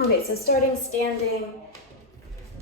Okay, so starting standing,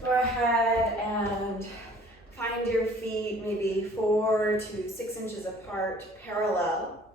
go ahead and find your feet maybe 4 to 6 inches apart, parallel.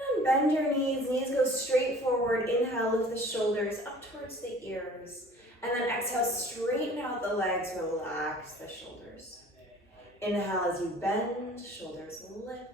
And bend your knees go straight forward. Inhale, lift the shoulders up towards the ears. And then exhale, straighten out the legs, relax the shoulders. Inhale as you bend, shoulders lift.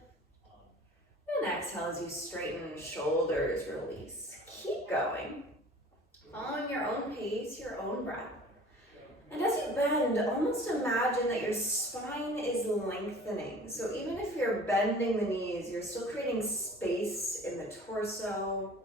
And exhale as you straighten, shoulders release. Keep going. Following your own pace, your own breath. And as you bend, almost imagine that your spine is lengthening. So even if you're bending the knees, you're still creating space in the torso.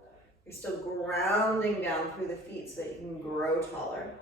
You're still grounding down through the feet so that you can grow taller.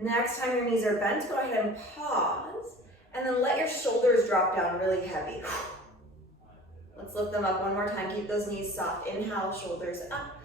Next time your knees are bent, go ahead and pause, and then let your shoulders drop down really heavy. Let's lift them up one more time. Keep those knees soft. Inhale, shoulders up,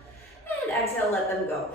and exhale, let them go.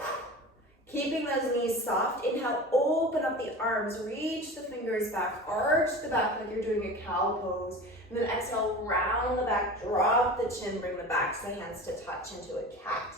Keeping those knees soft, inhale, open up the arms, reach the fingers back, arch the back like you're doing a cow pose, and then exhale, round the back, drop the chin, bring the backs of the hands to touch into a cat.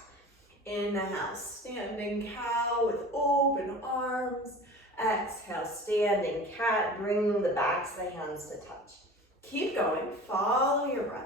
Inhale, standing cow with open arms. Exhale, standing cat, bring the backs of the hands to touch. Keep going, follow your breath.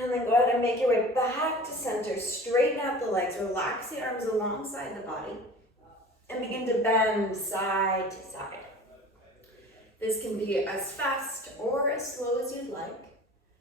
And then go ahead and make your way back to center. Straighten out the legs, relax the arms alongside the body, and begin to bend side to side. This can be as fast or as slow as you'd like.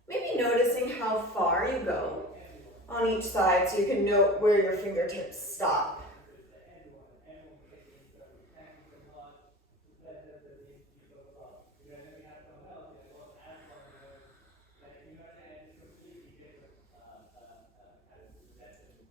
Maybe noticing how far you go on each side so you can note where your fingertips stop.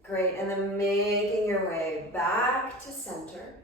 Great, and then making your way back to center.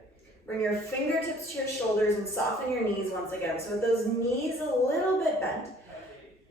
Bring your fingertips to your shoulders and soften your knees once again. So with those knees a little bit bent,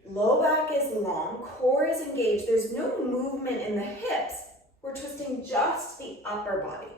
low back is long, core is engaged. There's no movement in the hips. We're twisting just the upper body.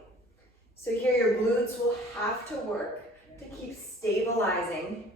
So here your glutes will have to work to keep stabilizing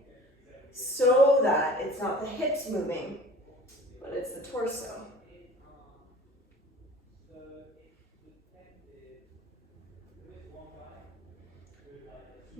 so that it's not the hips moving, but it's the torso.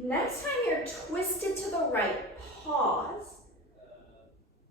Next time you're twisted to the right, pause.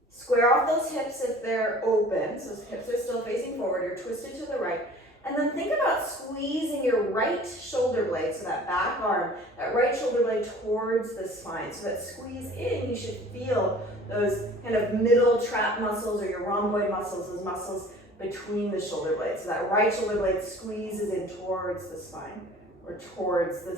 Square off those hips if they're open, so hips are still facing forward, you're twisted to the right. And then think about squeezing your right shoulder blade, so that back arm, that right shoulder blade towards the spine. So that squeeze in, you should feel those kind of middle trap muscles or your rhomboid muscles, those muscles between the shoulder blades. So that right shoulder blade squeezes in towards the spine or towards the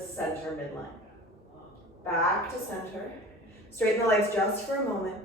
center midline. Back to center. Straighten the legs just for a moment.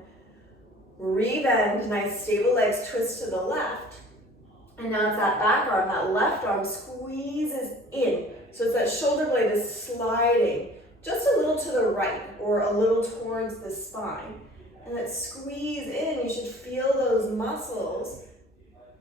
Rebend, nice stable legs, twist to the left. And now it's that back arm, that left arm squeezes in. So it's that shoulder blade is sliding just a little to the right or a little towards the spine. And that squeeze in, you should feel those muscles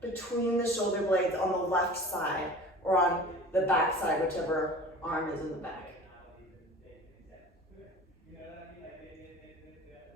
between the shoulder blades on the left side or on the back side, whichever arm is in the back.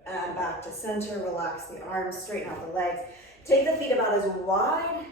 And back to center, relax the arms, straighten out the legs. Take the feet about as wide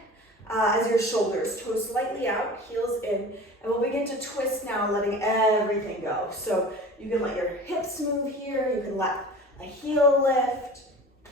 as your shoulders, toes slightly out, heels in, and we'll begin to twist now, letting everything go. So you can let your hips move here, you can let a heel lift,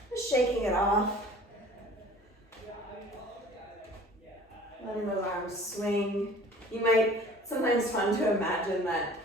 just shaking it off. Letting those arms swing. You might, sometimes fun to imagine that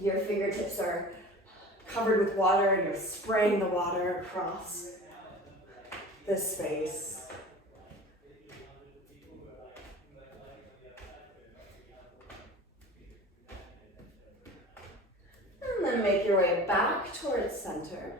your fingertips are covered with water and you're spraying the water across the space. And then make your way back towards center.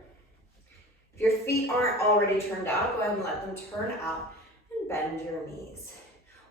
If your feet aren't already turned out, go ahead and let them turn out and bend your knees.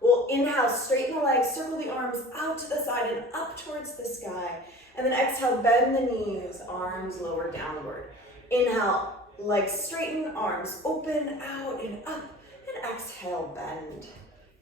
We'll inhale, straighten the legs, circle the arms out to the side and up towards the sky. And then exhale, bend the knees, arms lower downward. Inhale, legs straighten, arms open, out and up. And exhale, bend.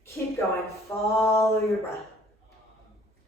Keep going, follow your breath.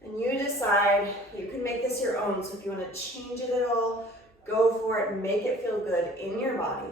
And you decide, you can make this your own, so if you want to change it at all, go for it and make it feel good in your body.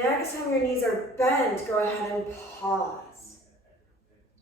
Next time your knees are bent, go ahead and pause.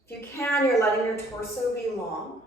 If you can, you're letting your torso be long.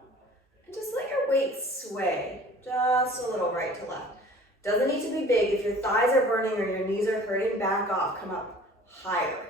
And just let your weight sway just a little right to left. Doesn't need to be big. If your thighs are burning or your knees are hurting, back off, come up higher.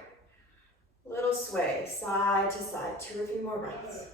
Little sway, side to side, 2 or 3 more breaths.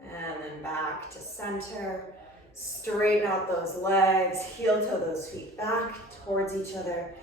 And then back to center. Straighten out those legs, heel toe those feet back towards each other.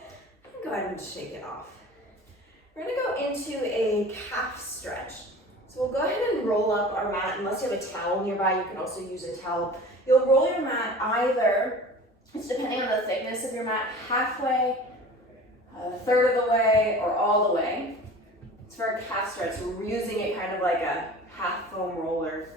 And go ahead and shake it off. We're gonna go into a calf stretch. So we'll go ahead and roll up our mat. Unless you have a towel nearby, you can also use a towel. You'll roll your mat either, it's depending on the thickness of your mat, halfway, a third of the way, or all the way. It's for a calf stretch. So we're using it kind of like a half foam roller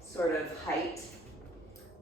sort of height.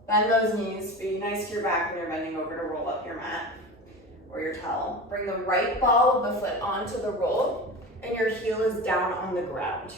Bend those knees, be nice to your back when you're bending over to roll up your mat or your towel. Bring the right ball of the foot onto the roll and your heel is down on the ground.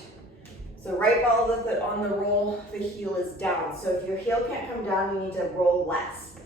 So right ball of the foot on the roll, the heel is down. So if your heel can't come down, you need to roll less.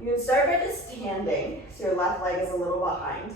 You can start by just standing, so your left leg is a little behind.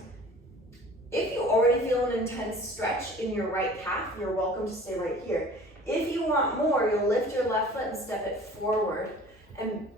If you already feel an intense stretch in your right calf, you're welcome to stay right here. If you want more, you'll lift your left foot and step it forward and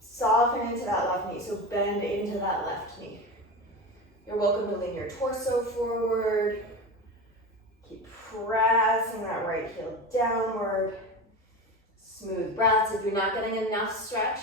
soften into that left knee, so bend into that left knee. You're welcome to lean your torso forward. Keep pressing that right heel downward. Smooth breaths. If you're not getting enough stretch,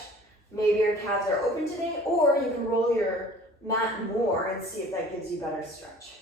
maybe your calves are open today, or you can roll your mat more and see if that gives you better stretch.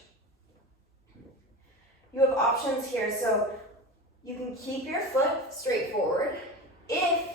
You have options here, so you can keep your foot straight forward. If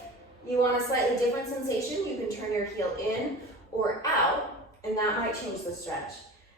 you want a slightly different sensation, you can turn your heel in or out, and that might change the stretch.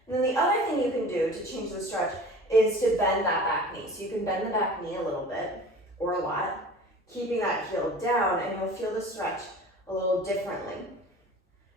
And then the other thing you can do to change the stretch is to bend that back knee. So you can bend the back knee a little bit, or a lot, keeping that heel down, and you'll feel the stretch a little differently.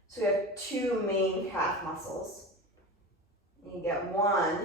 So we have 2 main calf muscles. You get one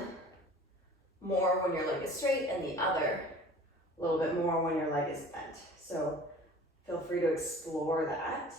more when your leg is straight, and the other a little bit more when your leg is bent. So feel free to explore that.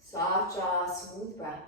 Soft jaw, smooth breath.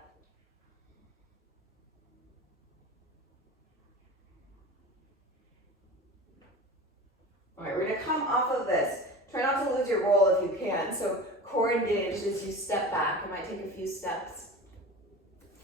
All right, we're gonna come off of this. Try not to lose your roll if you can. So core engaged as you step back. It might take a few steps.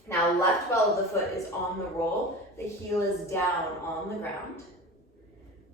Now left ball of the foot is on the roll. The heel is down on the ground.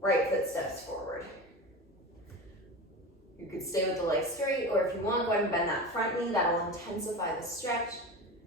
Right foot steps forward. You could stay with the leg straight, or if you want, go ahead and bend that front knee. That'll intensify the stretch.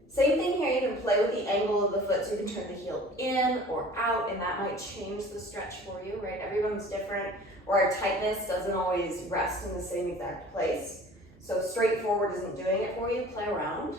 Same thing here, you can play with the angle of the foot, so you can turn the heel in or out, and that might change the stretch for you, right? Everyone's different, or our tightness doesn't always rest in the same exact place. So straightforward isn't doing it for you, play around.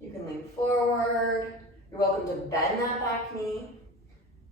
You can lean forward. You're welcome to bend that back knee.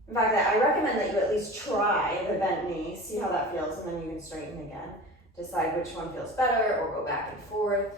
In fact, I recommend that you at least try the bent knee, see how that feels, and then you can straighten again. Decide which one feels better, or go back and forth.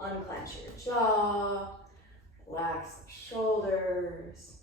Unclench your jaw, relax the shoulders.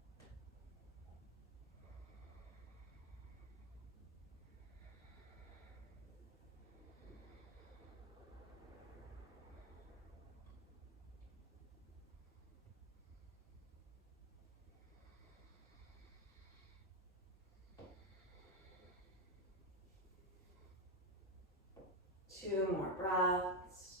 Two more breaths.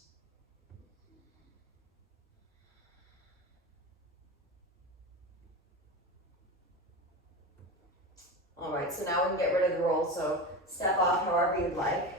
All right, so now we can get rid of the roll. So step off however you'd like.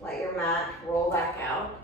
Let your mat roll back out.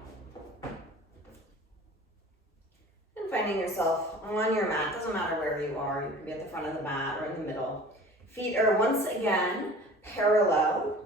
finding yourself on your mat, doesn't matter where you are, you can be at the front of the mat or in the middle. Feet are once again parallel.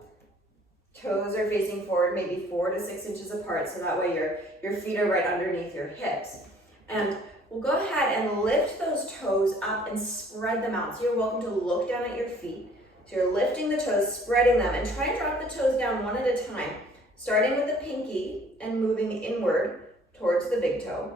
Toes are facing forward, maybe 4 to 6 inches apart, so that way your feet are right underneath your hips. And we'll go ahead and lift those toes up and spread them out. So you're welcome to look down at your feet. So you're lifting the toes, spreading them, and try and drop the toes down one at a time, starting with the pinky and moving inward towards the big toe.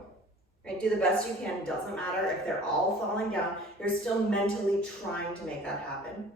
Right? Do the best you can. It doesn't matter if they're all falling down. You're still mentally trying to make that happen.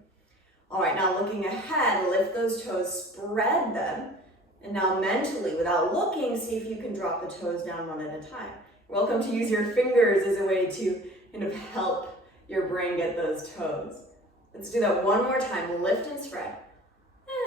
All right, now looking ahead, lift those toes, spread them, and now mentally, without looking, see if you can drop the toes down one at a time. You're welcome to use your fingers as a way to kind of help your brain get those toes. Let's do that one more time. Lift and spread,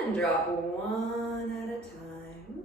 and drop one at a time.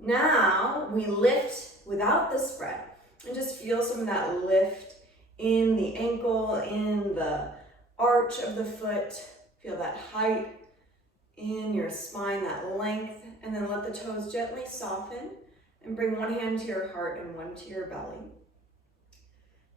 Now we lift without the spread, and just feel some of that lift in the ankle, in the arch of the foot. Feel that height in your spine, that length, and then let the toes gently soften and bring one hand to your heart and one to your belly.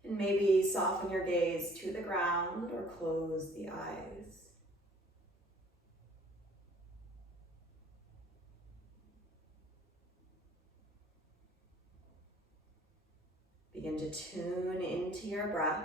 And maybe soften your gaze to the ground or close the eyes. Begin to tune into your breath.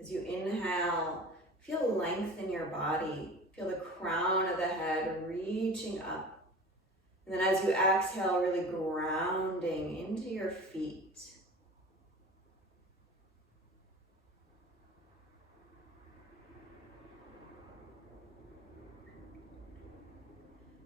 As you inhale, feel length in your body. Feel the crown of the head reaching up. And then as you exhale, really grounding into your feet.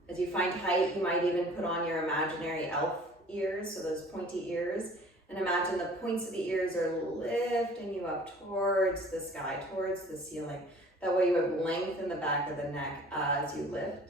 As you find height, you might even put on your imaginary elf ears, so those pointy ears. And imagine the points of the ears are lifting you up towards the sky, towards the ceiling. That way you have length in the back of the neck as you lift.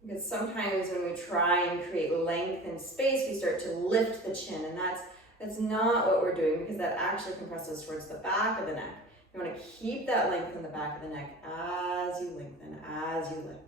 Because sometimes when we try and create length and space, we start to lift the chin, and that's not what we're doing, because that actually compresses towards the back of the neck. You want to keep that length in the back of the neck as you lengthen, as you lift.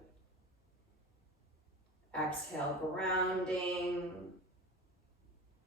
Exhale, grounding.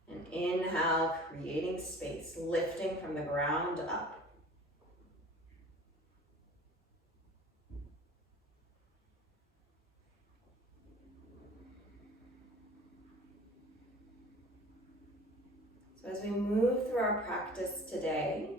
And inhale, creating space, lifting from the ground up. So as we move through our practice today,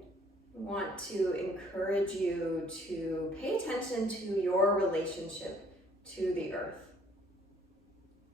we want to encourage you to pay attention to your relationship to the earth.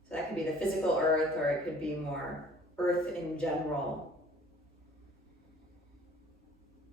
So that could be the physical earth, or it could be more earth in general.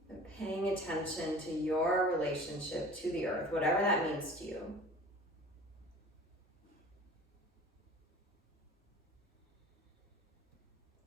But paying attention to your relationship to the earth, whatever that means to you.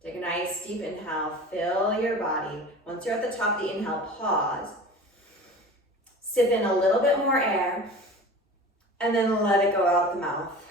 Take a nice deep inhale, fill your body. Once you're at the top of the inhale, pause. Sip in a little bit more air, and then let it go out the mouth.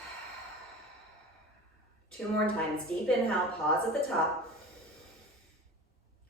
2 more times. Deep inhale, pause at the top.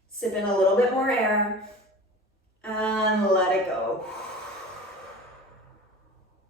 Sip in a little bit more air, and let it go.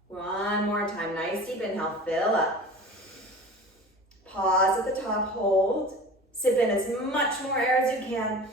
1 more time. Nice deep inhale, fill up. Pause at the top, hold. Sip in as much more air as you can,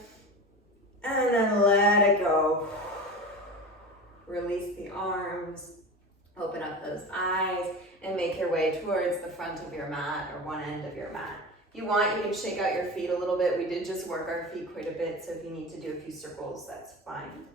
and then let it go. Release the arms, open up those eyes, and make your way towards the front of your mat or one end of your mat. If you want, you can shake out your feet a little bit. We did just work our feet quite a bit, so if you need to do a few circles, that's fine.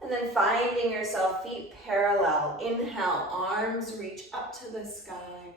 And then finding yourself feet parallel. Inhale, arms reach up to the sky.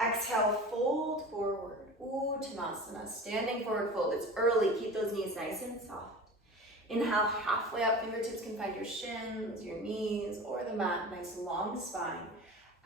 Exhale, fold forward. Uttanasana, standing forward fold. It's early, keep those knees nice and soft. Inhale, halfway up, fingertips can find your shins, your knees, or the mat, nice long spine.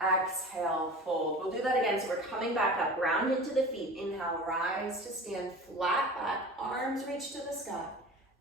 Exhale, fold. We'll do that again, so we're coming back up, ground into the feet. Inhale, rise to stand, flat back, arms reach to the sky.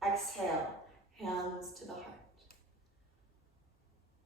Exhale, hands to the heart.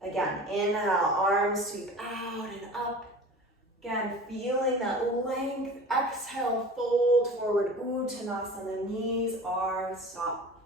Again, inhale, arms sweep out and up. Again, feeling that length. Exhale, fold forward, Uttanasana, knees are soft.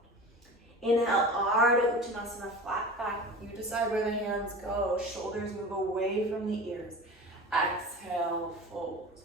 Inhale, Ardha Uttanasana, flat back. You decide where the hands go. Shoulders move away from the ears. Exhale, fold.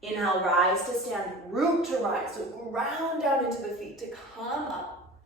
Inhale, rise to stand, root to rise. So ground down into the feet to come up.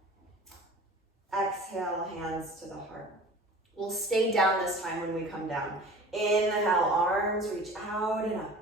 Exhale, hands to the heart. We'll stay down this time when we come down. Inhale, arms reach out and up.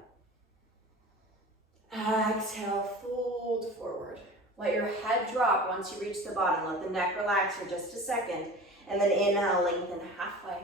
Exhale, fold forward. Let your head drop once you reach the bottom. Let the neck relax for just a second. And then inhale, lengthen halfway.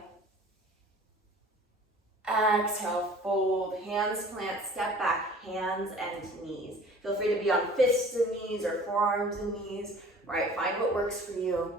Exhale, fold, hands plant, step back, hands and knees. Feel free to be on fists and knees or forearms and knees. Right, find what works for you.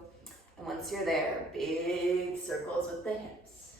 And once you're there, big circles with the hips.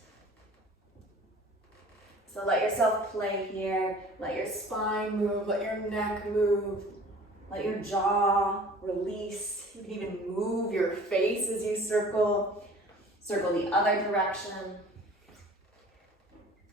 So let yourself play here. Let your spine move, let your neck move. Let your jaw release. You can even move your face as you circle. Circle the other direction.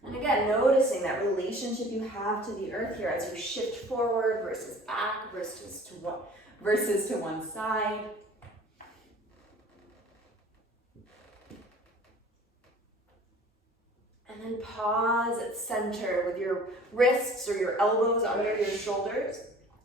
And again, noticing that relationship you have to the earth here as you shift forward versus back versus to one side. And then pause at center with your wrists or your elbows under your shoulders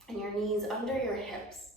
and your knees under your hips.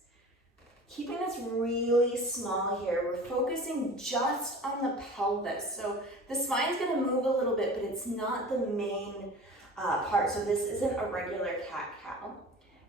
Keeping this really small here, we're focusing just on the pelvis. So the spine's gonna move a little bit, but it's not the main part. So this isn't a regular cat-cow.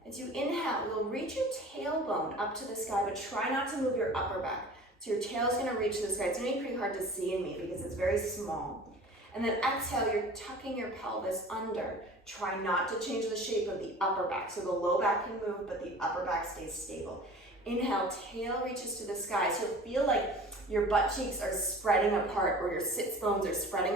As you inhale, you'll reach your tailbone up to the sky, but try not to move your upper back. So your tail's gonna reach the sky. It's gonna be pretty hard to see in me because it's very small. And then exhale, you're tucking your pelvis under. Try not to change the shape of the upper back. So the low back can move, but the upper back stays stable. Inhale, tail reaches to the sky. So feel like your butt cheeks are spreading apart or your sits bones are spreading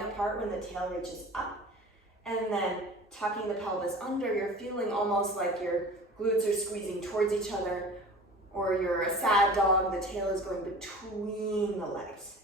apart when the tail reaches up. And then tucking the pelvis under, you're feeling almost like your glutes are squeezing towards each other, or you're a sad dog, the tail is going between the legs.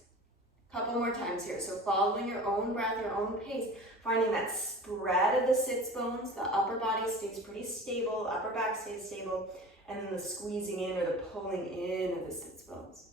Couple more times here. So following your own breath, your own pace, finding that spread of the sits bones, the upper body stays pretty stable, upper back stays stable, and then the squeezing in or the pulling in of the sits bones.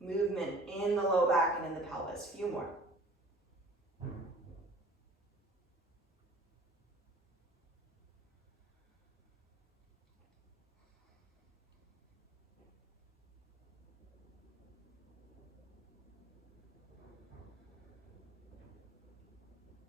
Movement in the low back and in the pelvis. Few more.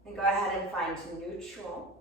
Then go ahead and find neutral.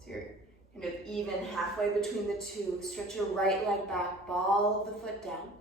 So you're kind of even halfway between the two. Stretch your right leg back, ball of the foot down.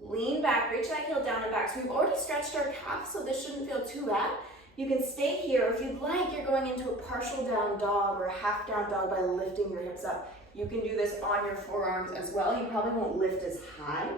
Lean back, reach that heel down and back. So we've already stretched our calf, so this shouldn't feel too bad. You can stay here. If you'd like, you're going into a partial down dog or a half down dog by lifting your hips up. You can do this on your forearms as well. You probably won't lift as high.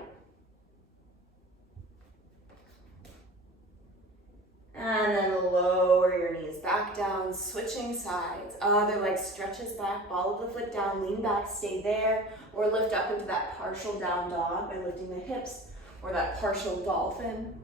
And then lower your knees back down, switching sides. Other leg stretches back, ball of the foot down, lean back, stay there, or lift up into that partial down dog by lifting the hips, or that partial dolphin.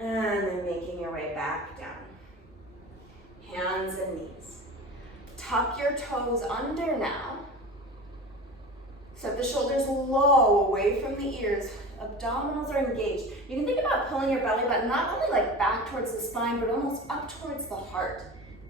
And then making your way back down. Hands and knees. Tuck your toes under now. Set the shoulders low, away from the ears. Abdominals are engaged. You can think about pulling your belly button not only like back towards the spine, but almost up towards the heart.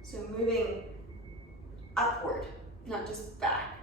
So moving upward, not just back.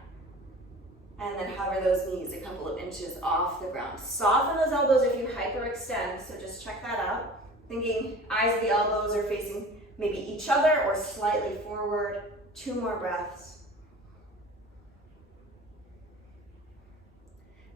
And then hover those knees a couple of inches off the ground. Soften those elbows if you hyperextend, so just check that out. Thinking eyes of the elbows are facing maybe each other or slightly forward. 2 more breaths.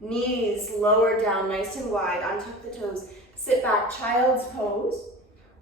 Knees lower down nice and wide, untuck the toes. Sit back, child's pose,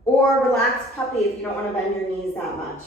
or relaxed puppy if you don't want to bend your knees that much.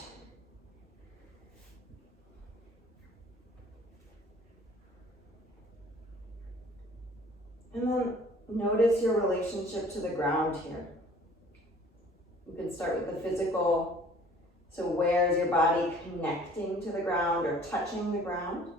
And then notice your relationship to the ground here. You can start with the physical. So where's your body connecting to the ground or touching the ground?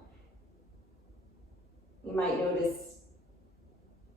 You might notice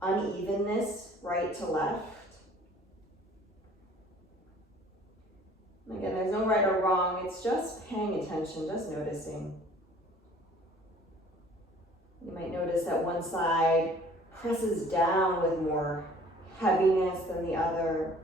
unevenness right to left. it's just paying attention, just noticing. You might notice that one side presses down with more heaviness than the other.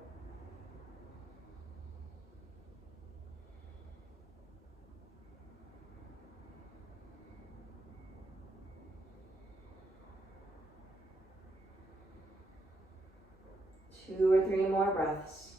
Two or three more breaths.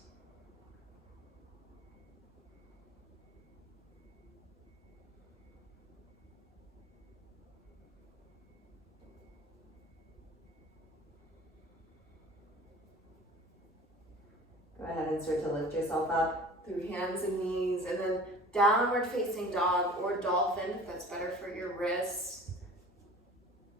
Go ahead and start to lift yourself up through hands and knees, and then downward facing dog or dolphin, if that's better for your wrists.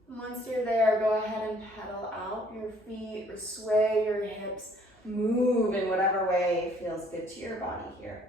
And once you're there, go ahead and pedal out your feet or sway your hips. Move in whatever way feels good to your body here.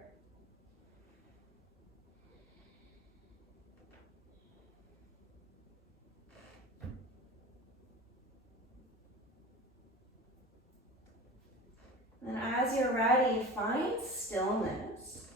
And as you're ready, find stillness.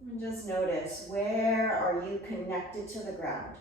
And just notice, where are you connected to the ground?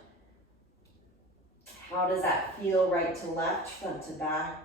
How does that feel right to left, front to back?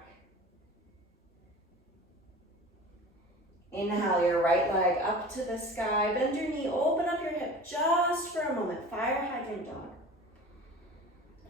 Inhale your right leg up to the sky. Bend your knee, open up your hip just for a moment. Fire hydrant dog.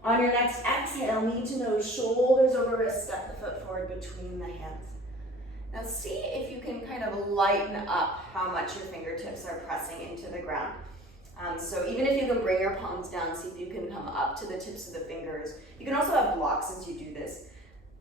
On your next exhale, knee to nose, shoulders over wrist, step the foot forward between the hands. Now see if you can kind of lighten up how much your fingertips are pressing into the ground. So even if you can bring your palms down, see if you can come up to the tips of the fingers. You can also have blocks as you do this.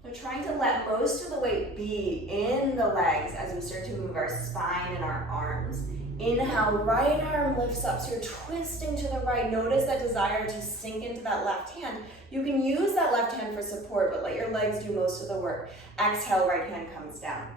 We're trying to let most of the weight be in the legs as we start to move our spine and our arms. Inhale, right arm lifts up, so you're twisting to the right. Notice that desire to sink into that left hand. You can use that left hand for support, but let your legs do most of the work. Exhale, right hand comes down.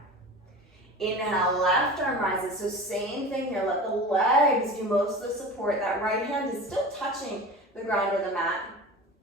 Inhale, left arm rises, so same thing here. Let the legs do most of the support. That right hand is still touching the ground or the mat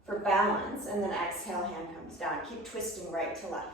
for balance, and then exhale, hand comes down. Keep twisting right to left.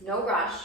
No rush.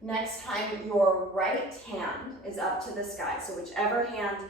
Next time, your right hand is up to the sky. So whichever hand's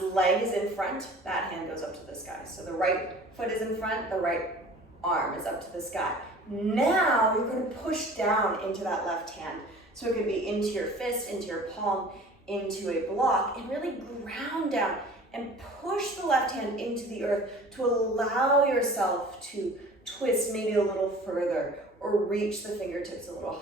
leg is in front, that hand goes up to the sky. So the right foot is in front, the right arm is up to the sky. Now you're going to push down into that left hand. So it could be into your fist, into your palm, into a block, and really ground down and push the left hand into the earth to allow yourself to twist maybe a little further or reach the fingertips a little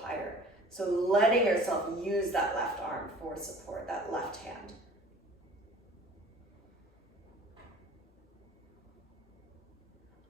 higher. So letting yourself use that left arm for support, that left hand.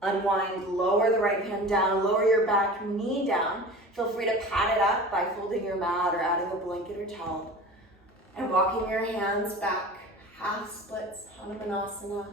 Unwind, lower the right hand down, lower your back knee down. Feel free to pat it up by folding your mat or adding a blanket or towel. And walking your hands back, half splits, Hanumanasana.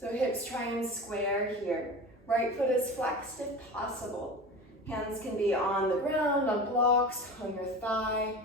So hips try and square here. Right foot is flexed if possible. Hands can be on the ground, on blocks, on your thigh.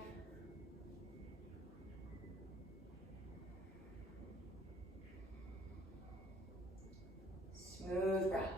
Smooth breath.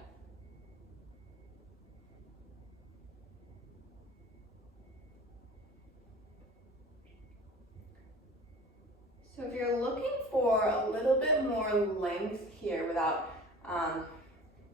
So if you're looking for a little bit more length here without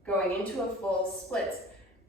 going into a full split,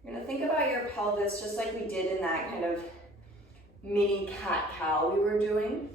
you're gonna think about your pelvis just like we did in that kind of mini cat-cow we were doing.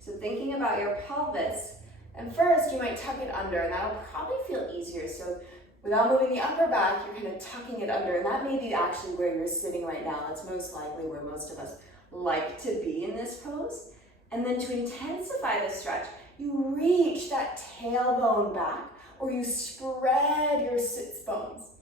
So thinking about your pelvis, and first you might tuck it under, and that'll probably feel easier. So without moving the upper back, you're kind of tucking it under, and that may be actually where you're sitting right now. That's most likely where most of us like to be in this pose. And then to intensify the stretch, you reach that tailbone back, or you spread your sits bones.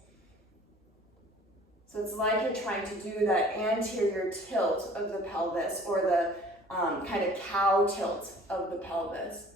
So it's like you're trying to do that anterior tilt of the pelvis, or the kind of cow tilt of the pelvis.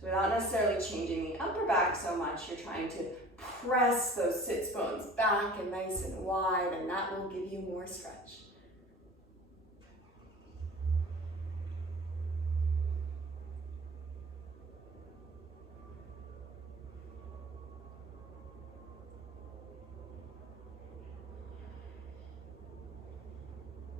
So without necessarily changing the upper back so much, you're trying to press those sits bones back and nice and wide, and that will give you more stretch.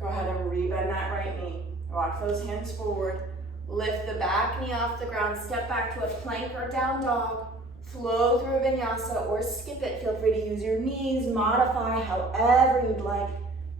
Go ahead and rebend that right knee. Walk those hands forward. Lift the back knee off the ground. Step back to a plank or down dog. Flow through a vinyasa or skip it. Feel free to use your knees. Modify however you'd like.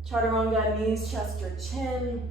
Chaturanga, knees, chest, or chin.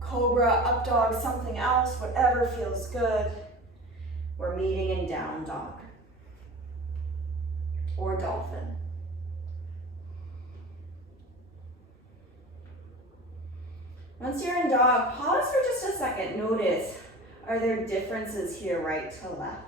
Cobra, up dog, something else, whatever feels good. We're meeting in down dog or dolphin. Once you're in dog, pause for just a second. Notice, are there differences here, right to left?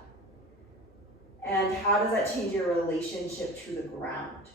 And how does that change your relationship to the ground?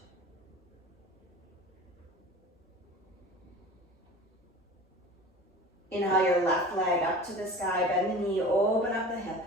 Inhale your left leg up to the sky, bend the knee, open up the hip.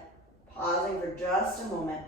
Pausing for just a moment.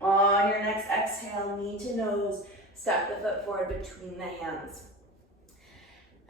On your next exhale, knee to nose, step the foot forward between the hands.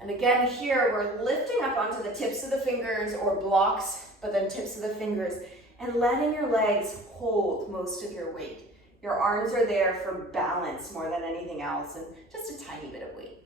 And again here, we're lifting up onto the tips of the fingers or blocks, but then tips of the fingers, and letting your legs hold most of your weight. Your arms are there for balance more than anything else, and just a tiny bit of weight.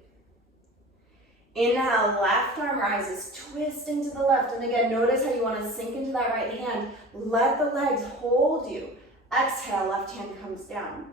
Inhale, left arm rises, twist into the left. And again, notice how you want to sink into that right hand. Let the legs hold you. Exhale, left hand comes down.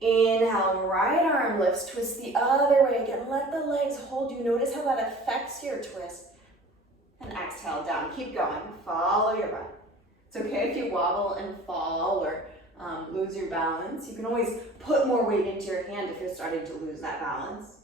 Inhale, right arm lifts, twist the other way again. Let the legs hold you. Notice how that affects your twist. And exhale down. Keep going. Follow your breath. It's okay if you wobble and fall or lose your balance. You can always put more weight into your hand if you're starting to lose that balance.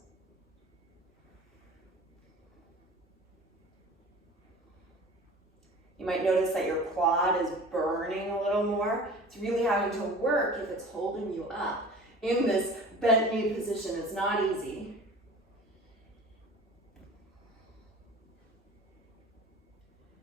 You might notice that your quad is burning a little more. It's really having to work if it's holding you up in this bent knee position. It's not easy.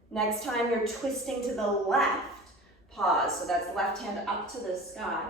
Next time you're twisting to the left, pause. So that's left hand up to the sky.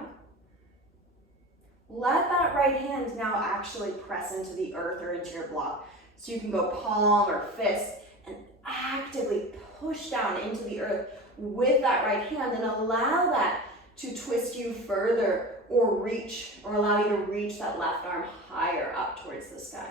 Let that right hand now actually press into the earth or into your block. So you can go palm or fist and actively push down into the earth with that right hand and allow that to twist you further or reach, or allow you to reach that left arm higher up towards the sky.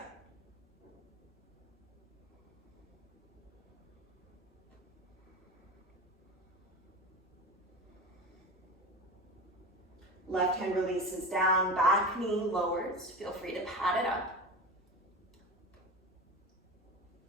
Left hand releases down, back knee lowers. Feel free to pat it up.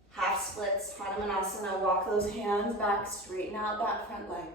Half splits, Hanumanasana. Walk those hands back, straighten out that front leg.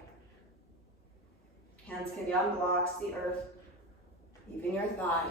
Hands can be on blocks, the earth, even your thigh.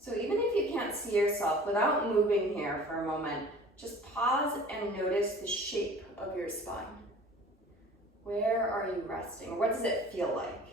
So even if you can't see yourself, without moving here for a moment, just pause and notice the shape of your spine. Where are you resting? What does it feel like?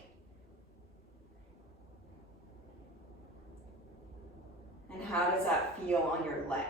And how does that feel on your leg?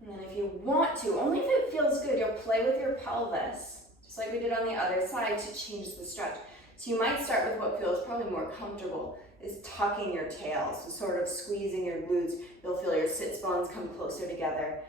And then if you want to, only if it feels good, you'll play with your pelvis, just like we did on the other side, to change the stretch. So you might start with what feels probably more comfortable, is tucking your tail, so sort of squeezing your glutes. You'll feel your sits bones come closer together,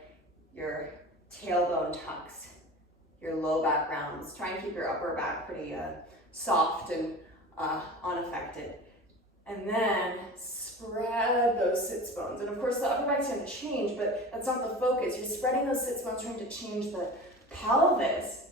your tailbone tucks, your low back rounds. Try and keep your upper back pretty soft and unaffected. And then spread those sits bones. And of course the upper back's gonna change, but that's not the focus. You're spreading those sits bones, trying to change the pelvis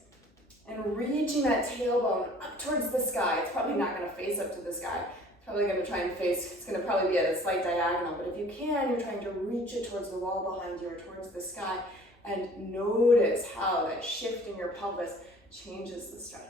and reaching that tailbone up towards the sky. It's probably not gonna face up to the sky. It's probably gonna try and face, it's gonna probably be at a slight diagonal, but if you can, you're trying to reach it towards the wall behind you or towards the sky, and notice how that shift in your pelvis changes the stretch.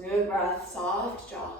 Smooth breath, soft jaw.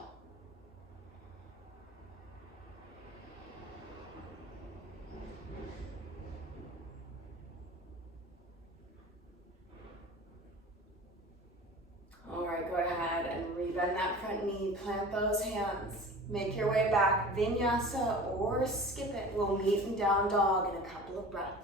All right, go ahead and rebend that front knee, plant those hands. Make your way back, vinyasa or skip it. We'll meet in down dog in a couple of breaths.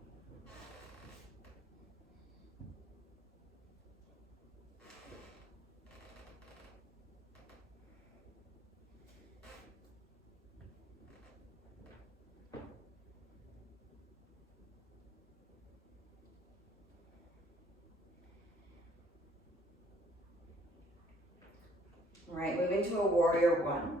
All right, moving to a warrior one.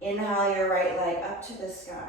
Inhale your right leg up to the sky.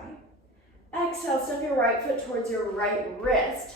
Exhale, step your right foot towards your right wrist.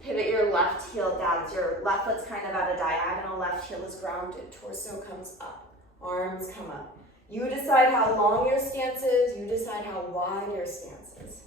Pivot your left heel down. So your left foot's kind of at a diagonal, left heel is grounded, torso comes up, arms come up. You decide how long your stance is, you decide how wide your stance is.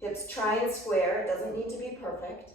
Hips try and square, it doesn't need to be perfect.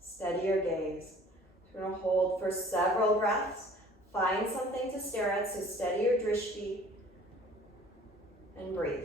Steady your gaze. We're going to hold for several breaths. Find something to stare at, so steady your drishti and breathe.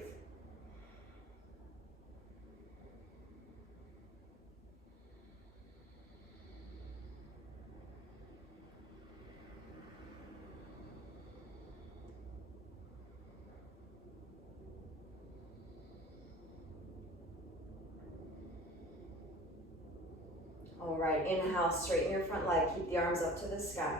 All right, inhale, straighten your front leg, keep the arms up to the sky.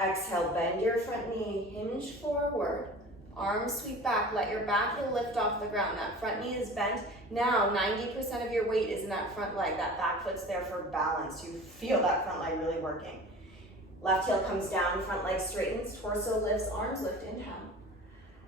Exhale, bend your front knee, hinge forward, arms sweep back, let your back heel lift off the ground. That front knee is bent. Now, 90% of your weight is in that front leg. That back foot's there for balance. You feel that front leg really working. Left heel comes down, front leg straightens, torso lifts, arms lift, inhale.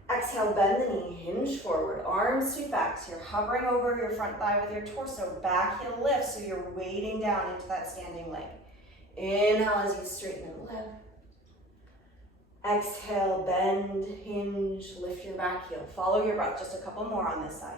Exhale, bend the knee, hinge forward, arms sweep back. So you're hovering over your front thigh with your torso, back heel lifts, so you're weighting down into that standing leg. Inhale as you straighten and lift. Exhale, bend, hinge, lift your back heel. Follow your breath, just a couple more on this side.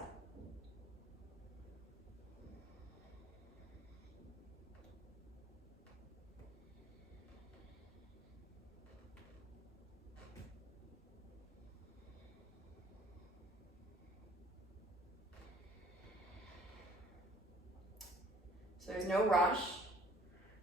So there's no rush.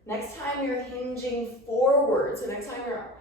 Next time you're hinging forward, so next time you're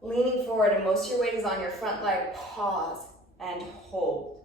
leaning forward and most of your weight is on your front leg, pause and hold.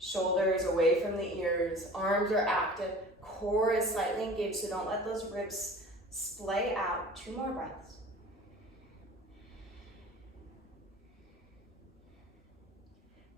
Shoulders away from the ears, arms are active, core is slightly engaged, so don't let those ribs splay out. 2 more breaths.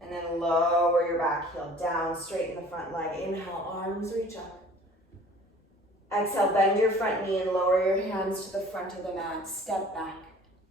And then lower your back heel down, straighten the front leg. Inhale, arms reach up. Exhale, bend your front knee and lower your hands to the front of the mat. Step back,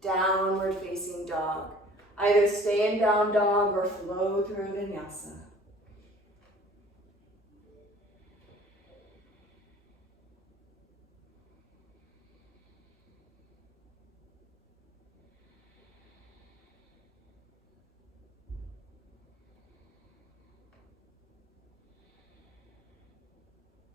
downward facing dog. Either stay in down dog or flow through vinyasa.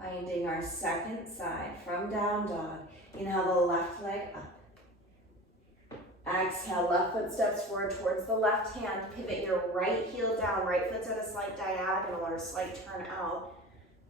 Finding our second side from down dog. Inhale the left leg up. Exhale, left foot steps forward towards the left hand. Pivot your right heel down. Right foot's at a slight diagonal or a slight turn out.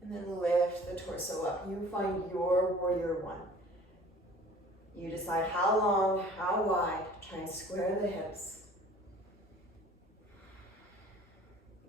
And then lift the torso up. You find your warrior one. You decide how long, how wide. Try and square the hips.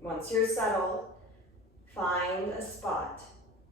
Once you're settled, find a spot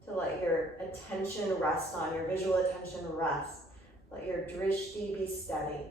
to let your attention rest on, your visual attention rest. Let your drishti be steady.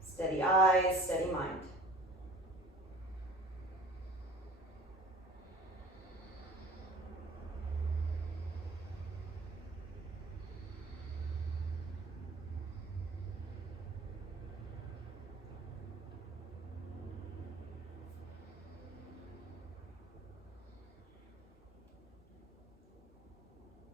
Steady eyes, steady mind.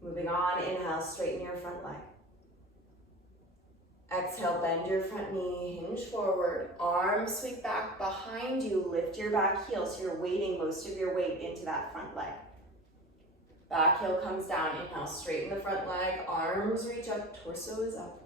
Moving on, inhale, straighten your front leg. Exhale, bend your front knee, hinge forward, arms sweep back, back. Behind you, lift your back heel so you're weighting most of your weight into that front leg. Back heel comes down. Inhale, straighten the front leg. Arms reach up, torso is up.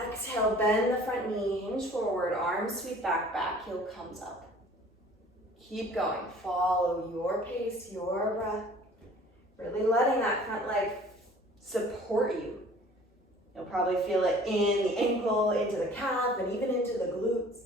Exhale, bend the front knee, hinge forward. Arms sweep back, back heel comes up. Keep going. Follow your pace, your breath. Really letting that front leg support you. You'll probably feel it in the ankle, into the calf, and even into the glutes.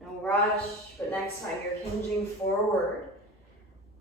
No rush, but next time you're hinging forward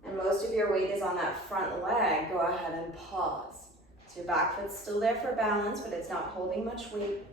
and most of your weight is on that front leg, go ahead and pause. So your back foot's still there for balance, but it's not holding much weight.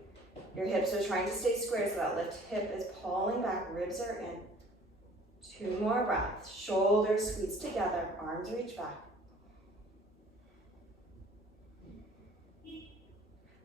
Your hips are trying to stay square, so that left hip is pulling back, ribs are in. 2 more breaths. Shoulders squeeze together, arms reach back.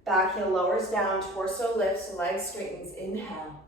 Back heel lowers down, torso lifts, legs straightens. Inhale.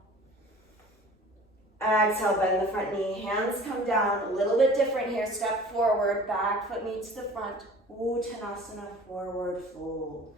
Exhale, bend the front knee, hands come down, a little bit different here, step forward, back foot meets the front, Uttanasana, forward fold.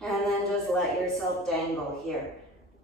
And then just let yourself dangle here.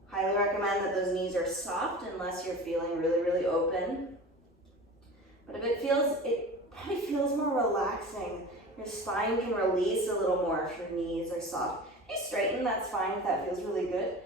Highly recommend that those knees are soft unless you're feeling really, really open. But if it probably feels more relaxing. Your spine can release a little more if your knees are soft. If you straighten, that's fine if that feels really good.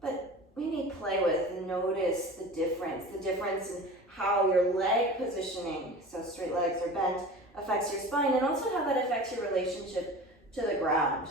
But maybe play with and notice the difference in how your leg positioning, so straight legs or bent, affects your spine, and also how that affects your relationship to the ground.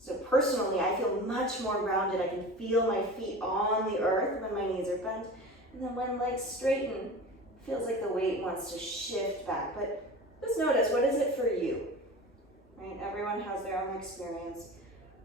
So personally, I feel much more grounded. I can feel my feet on the earth when my knees are bent. And then when legs straighten, it feels like the weight wants to shift back. But just notice, what is it for you? Right? Everyone has their own experience.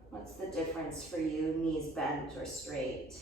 What's the difference for you, knees bent or straight?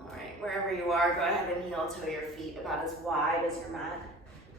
All right, wherever you are, go ahead and heel toe your feet about as wide as your mat.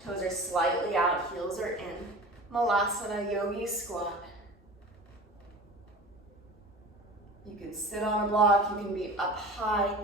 Toes are slightly out, heels are in. Malasana Yogi Squat. You can sit on a block, you can be up high.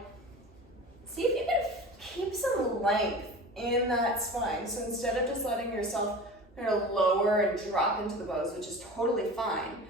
See if you can keep some length in that spine. So instead of just letting yourself kind of lower and drop into the bows, which is totally fine,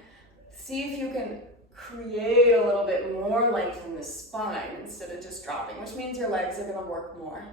see if you can create a little bit more length in the spine instead of just dropping, which means your legs are going to work more.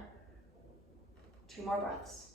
2 more breaths.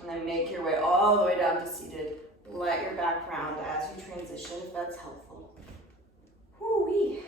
And then make your way all the way down to seated. Let your back round as you transition, if that's helpful. Woo-wee.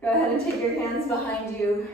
Go ahead and take your hands behind you.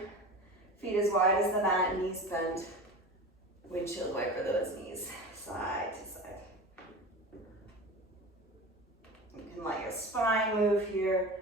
Feet as wide as the mat, knees bent. Windshield wiper those knees, side to side. You can let your spine move here.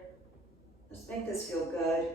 Just make this feel good.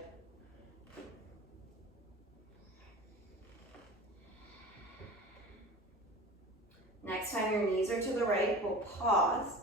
Next time your knees are to the right, we'll pause.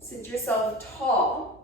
Sit yourself tall.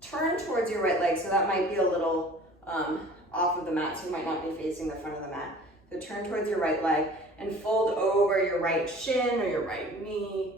Turn towards your right leg, so that might be a little off of the mat, so you might not be facing the front of the mat. So turn towards your right leg and fold over your right shin or your right knee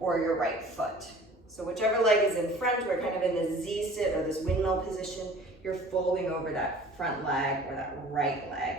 or your right foot. So whichever leg is in front, we're kind of in this Z-sit or this windmill position. You're folding over that front leg or that right leg.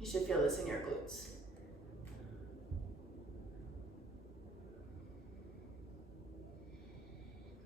You should feel this in your glutes.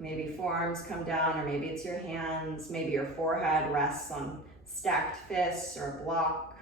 Maybe forearms come down, or maybe it's your hands. Maybe your forehead rests on stacked fists or a block.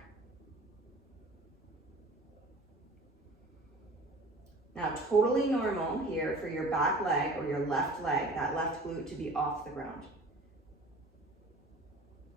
Now, totally normal here for your back leg or your left leg, that left glute, to be off the ground,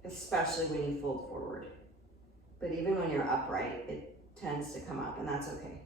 especially when you fold forward. But even when you're upright, it tends to come up, and that's okay.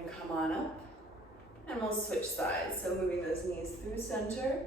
and come on up. And we'll switch sides. So moving those knees through center.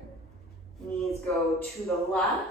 Knees go to the left.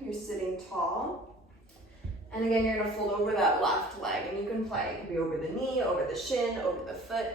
You're sitting tall. And again, you're gonna fold over that left leg, and you can play. It could be over the knee, over the shin, over the foot.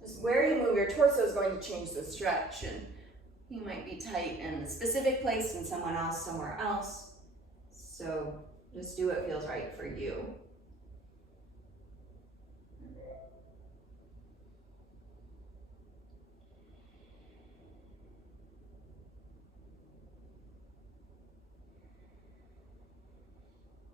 Just where you move your torso is going to change the stretch, and you might be tight in a specific place and someone else somewhere else. So just do what feels right for you.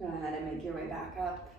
Go ahead and make your way back up.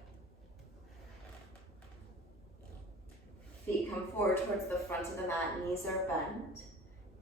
Feet come forward towards the front of the mat, knees are bent.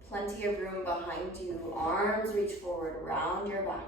Plenty of room behind you, arms reach forward, round your back.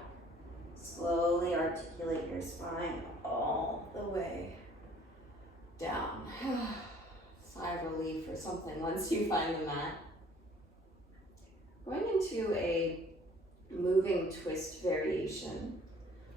Slowly articulate your spine all the way down. Sigh of relief or something once you find the mat. Going into a moving twist variation.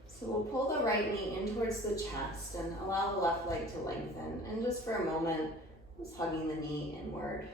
So we'll pull the right knee in towards the chest and allow the left leg to lengthen. And just for a moment, just hugging the knee inward.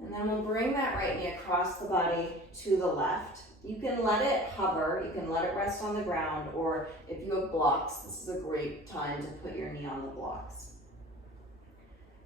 And then we'll bring that right knee across the body to the left. You can let it hover, you can let it rest on the ground, or if you have blocks, this is a great time to put your knee on the blocks.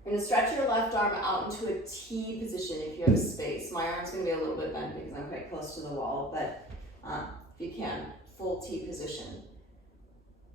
You're gonna stretch your left arm out into a T position if you have space. My arm's gonna be a little bit bent because I'm quite close to the wall, but if you can, full T position.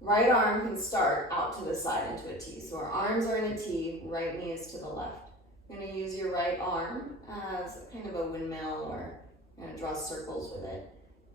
Right arm can start out to the side into a T. So our arms are in a T, right knee is to the left. You're gonna use your right arm as kind of a windmill, or you're gonna draw circles with it.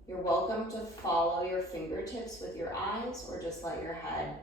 You're welcome to follow your fingertips with your eyes, or just let your head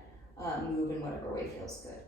move in whatever way feels good.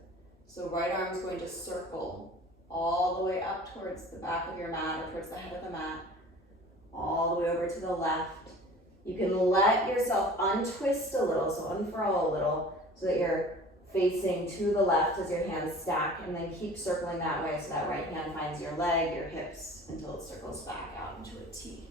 So right arm is going to circle all the way up towards the back of your mat, or towards the head of the mat, all the way over to the left. You can let yourself untwist a little, so unfurl a little, so that you're facing to the left as your hands stack, and then keep circling that way so that right hand finds your leg, your hips, until it circles back out into a T.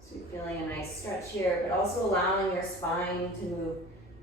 So you're feeling a nice stretch here, but also allowing your spine to move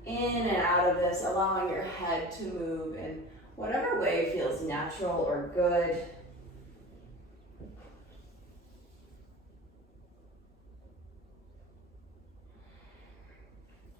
in and out of this, allowing your head to move in whatever way feels natural or good.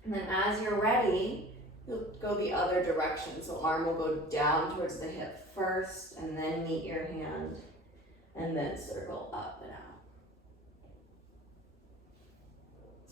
And then as you're ready, you'll go the other direction. So arm will go down towards the hip first, and then meet your hand, and then circle up and out.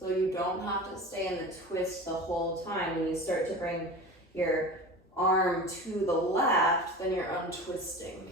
So you don't have to stay in the twist the whole time. When you start to bring your arm to the left, then you're untwisting.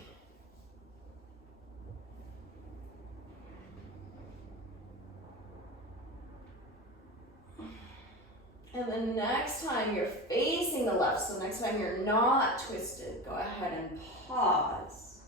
And the next time you're facing the left, so next time you're not twisted, go ahead and pause.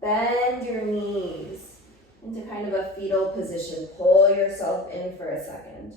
Bend your knees into kind of a fetal position. Pull yourself in for a second.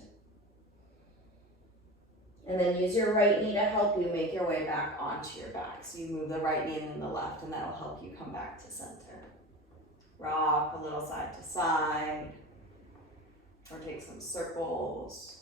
And then use your right knee to help you make your way back onto your back. So you move the right knee and then the left, and that'll help you come back to center. Rock a little side to side, or take some circles.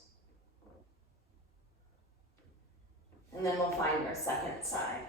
And then we'll find our second side.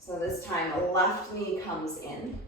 So this time, the left knee comes in,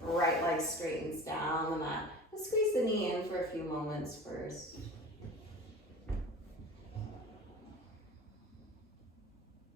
right leg straightens down the mat. Just squeeze the knee in for a few moments first.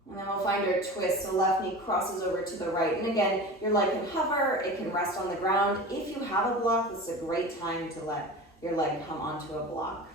And then we'll find our twist. So left knee crosses over to the right. And again, your leg can hover, it can rest on the ground. If you have a block, this is a great time to let your leg come onto a block.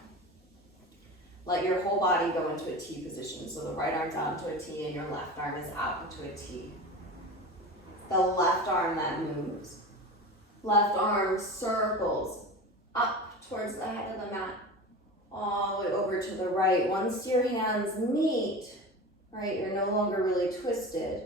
Let your whole body go into a T position. So the right arm's out into a T and your left arm is out into a T. The left arm that moves. Left arm circles towards the head of the mat. All the way over to the right. Once your hands meet, right, you're no longer really twisted.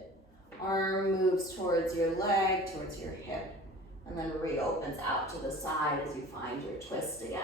Arm moves towards your leg, towards your hip, and then reopens out to the side as you find your twist again.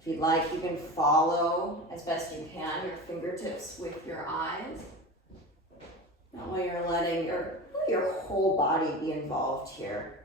If you'd like, you can follow as best you can your fingertips with your eyes. That way you're letting your whole body be involved here.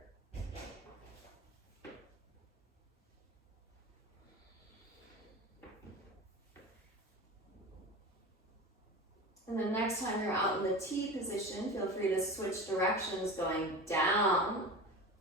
And then next time you're out in the T position, feel free to switch directions, going down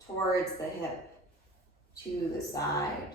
towards the hip, to the side,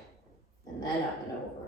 and then up and over.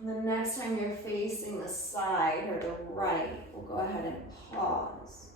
And then next time you're facing the side or the right, we'll go ahead and pause.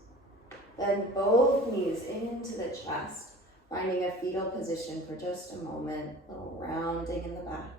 Bend both knees into the chest, finding a fetal position for just a moment, a little rounding in the back.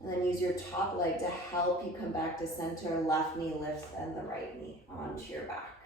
And then use your top leg to help you come back to center. Left knee lifts and the right knee onto your back.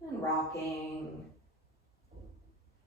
And rocking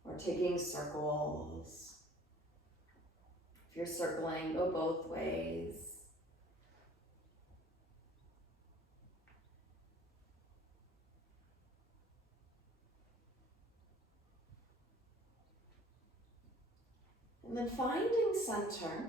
or taking circles. If you're circling, go both ways. And then finding center,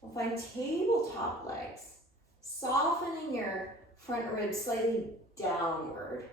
we'll find tabletop legs, softening your front ribs slightly downward.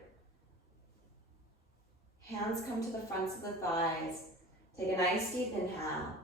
Hands come to the fronts of the thighs. Take a nice deep inhale.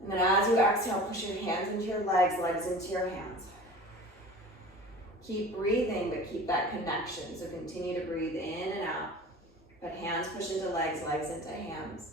And then as you exhale, push your hands into your legs, legs into your hands. Keep breathing, but keep that connection. So continue to breathe in and out. But hands push into legs, legs into hands.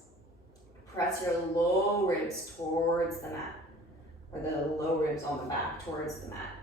Press your low ribs towards the mat, or the low ribs on the back towards the mat.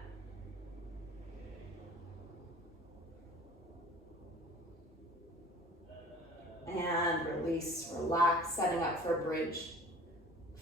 And release, relax, setting up for a bridge.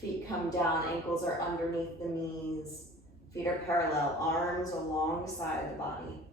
Feet come down, ankles are underneath the knees. Feet are parallel, arms alongside the body.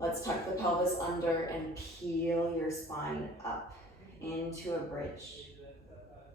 Let's tuck the pelvis under and peel your spine up into a bridge.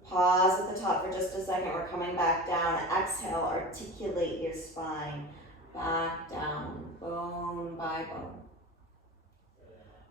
Pause at the top for just a second. We're coming back down. Exhale, articulate your spine. Back down, bone by bone.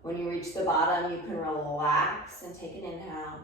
When you reach the bottom, you can relax and take an inhale.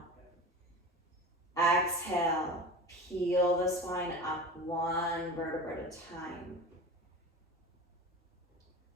Exhale, peel the spine up one vertebra at a time.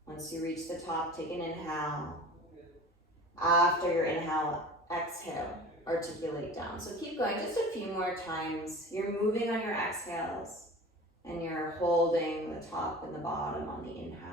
Once you reach the top, take an inhale. After your inhale, exhale, articulate down. So keep going just a few more times. You're moving on your exhales and you're holding the top and the bottom on the inhales.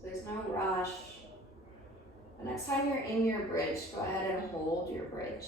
There's no rush. The next time you're in your bridge, go ahead and hold your bridge.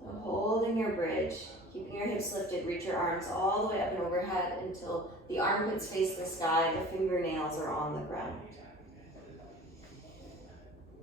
So holding your bridge, keeping your hips lifted, reach your arms all the way up and overhead until the armpits face the sky, the fingernails are on the ground.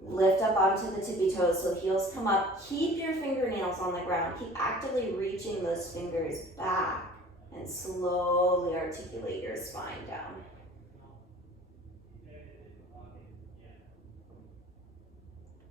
Lift up onto the tippy toes so heels come up. Keep your fingernails on the ground. Keep actively reaching those fingers back. And slowly articulate your spine down.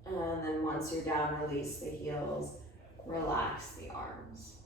And then once you're down, release the heels, relax the arms.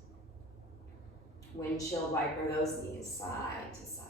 Windshield wiper those knees side to side.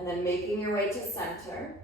And then making your way to center.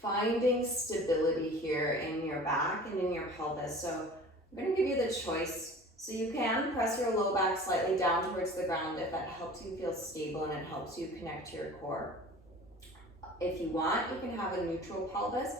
Finding stability here in your back and in your pelvis. So I'm going to give you the choice. So you can press your low back slightly down towards the ground if that helps you feel stable and it helps you connect to your core. If you want, you can have a neutral pelvis,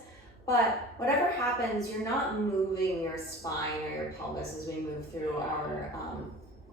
but whatever happens, you're not moving your spine or your pelvis as we move through our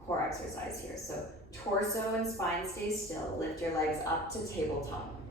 core exercise here. So torso and spine stay still. Lift your legs up to tabletop.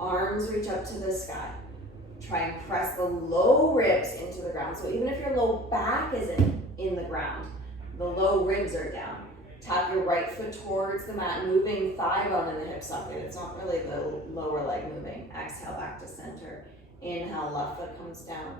Arms reach up to the sky. Try and press the low ribs into the ground. So even if your low back isn't in the ground, the low ribs are down. Tap your right foot towards the mat, moving thigh bone in the hip socket. It's not really the lower leg moving. Exhale back to center. Inhale, left foot comes down.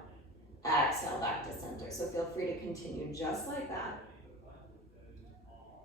Exhale back to center. So feel free to continue just like that.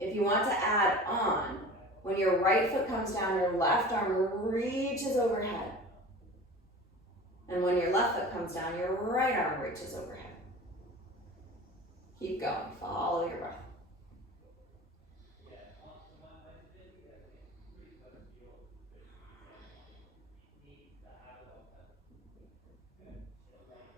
If you want to add on, when your right foot comes down, your left arm reaches overhead. And when your left foot comes down, your right arm reaches overhead. Keep going. Follow your breath.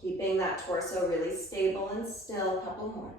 Keeping that torso really stable and still. A couple more.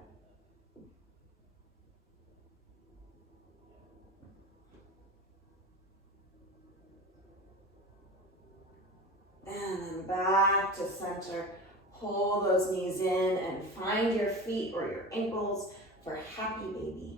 And then back to center. Pull those knees in and find your feet or your ankles for happy baby.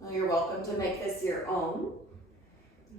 Well, you're welcome to make this your own.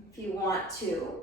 If you want to,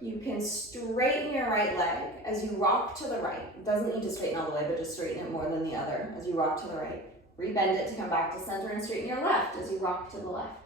you can straighten your right leg as you rock to the right. It doesn't need to straighten all the way, but just straighten it more than the other as you rock to the right. Rebend it to come back to center and straighten your left as you rock to the left.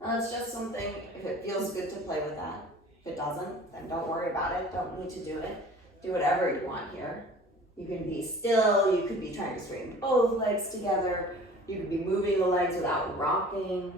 Now that's just something, if it feels good to play with that. If it doesn't, then don't worry about it. Don't need to do it. Do whatever you want here. You can be still. You could be trying to straighten both legs together. You could be moving the legs without rocking.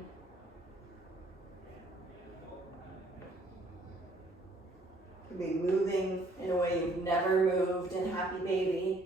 You could be moving in a way you've never moved in happy baby.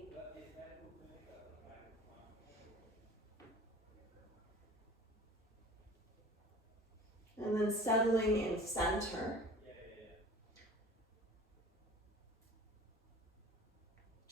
And then settling in center.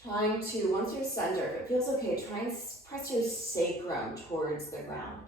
Trying to, once you're centered, if it feels okay, try and press your sacrum towards the ground.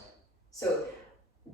So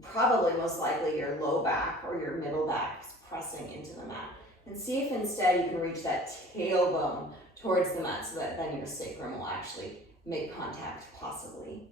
probably most likely your low back or your middle back is pressing into the mat. And see if instead you can reach that tailbone towards the mat so that then your sacrum will actually make contact possibly.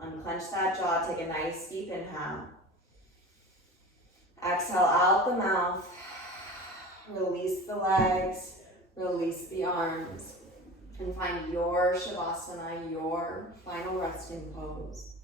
Unclench that jaw, take a nice deep inhale. Exhale out the mouth. Release the legs, release the arms, and find your Shavasana, your final resting pose.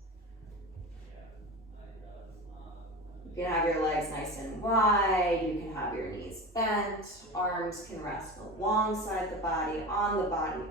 You can have your legs nice and wide, you can have your knees bent, arms can rest alongside the body, on the body,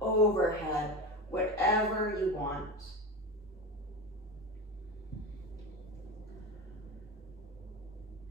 overhead, whatever you want.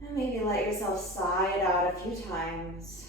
And maybe let yourself sigh it out a few times.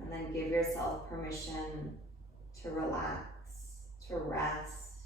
And then give yourself permission to relax, to rest.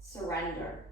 Surrender.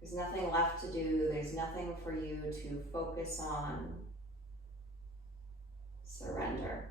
There's nothing left to do. There's nothing for you to focus on. Surrender.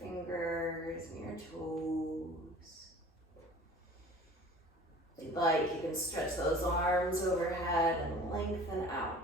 fingers and your toes. If you'd like, you can stretch those arms overhead and lengthen out.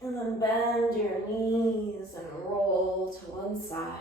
And then bend your knees and roll to one side.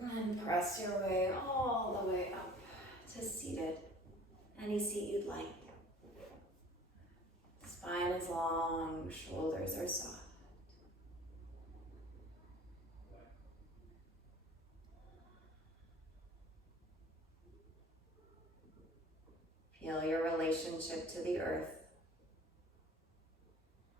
And press your way all the way up to seated. Any seat you'd like. Spine is long, shoulders are soft. Feel your relationship to the earth.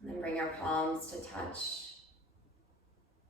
And then bring your palms to touch.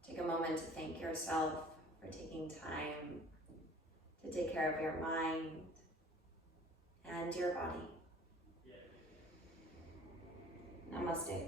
Take a moment to thank yourself for taking time to take care of your mind and your body. Namaste.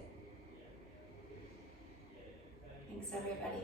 Thanks, everybody.